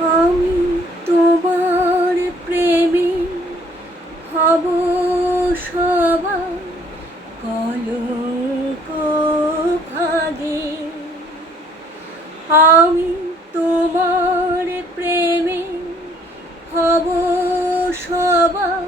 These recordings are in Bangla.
আমি তোমার প্রেমে হব সবার কলঙ্ক ভাগী। আমি তোমার প্রেমে হব সবার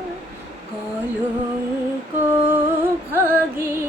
কলঙ্ক ভাগী।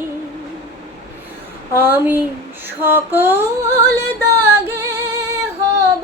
আমি সকল দাগে হব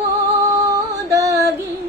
দাগী,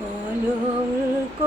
কলঙ্ক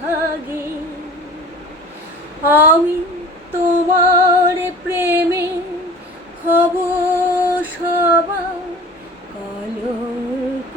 ভাগী। আমি তোমার প্রেমে হব সবার কলঙ্ক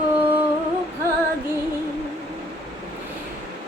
ভাগী।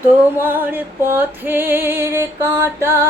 তোমার পথের কাঁটা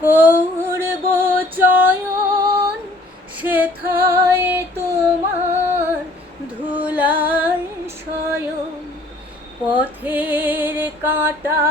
করব চয়ন, সেথায় তোমার ধুলায় শয়ন। পথের কাঁটা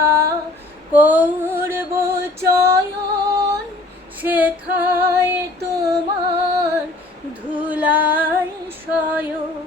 করব চয়ন, সেথায় তোমার ধুলায় শয়ন।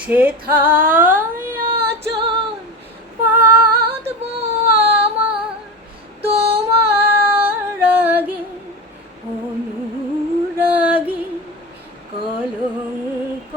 সেথায় আচল পাতব আমার তোমার রাগে অনুরাগী, কলঙ্ক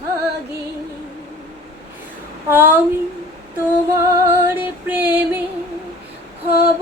ভাগী। আমি তোমার প্রেমে হব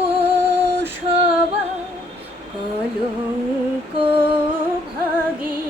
সবার কলঙ্ক ভাগী।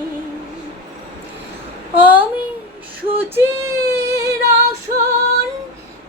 আমি সূচির আসন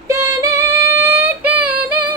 টেনে টেনে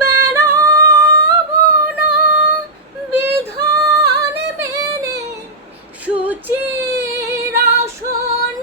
বেড়াবো না বিধান মেনে। সূচির আসন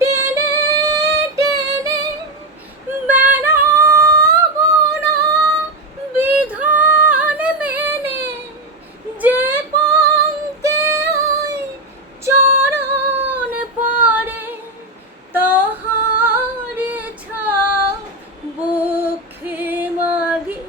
টেনে টেনে বেড়াবো না বিধান মেনে। যে পঙ্ক্তে ওই চরণ পড়ে, তাহার ছাপ বক্ষে মাগি,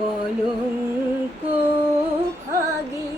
কলঙ্ক ভাগী।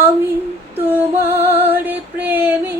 আমি তোমার প্রেমে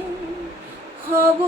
হব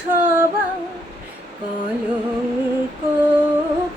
সবার কলঙ্ক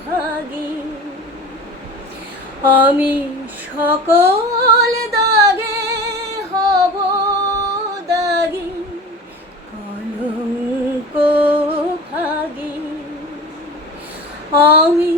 ভাগী। আমি সকল দাগে হব দাগী, কলঙ্ক ভাগী। আমি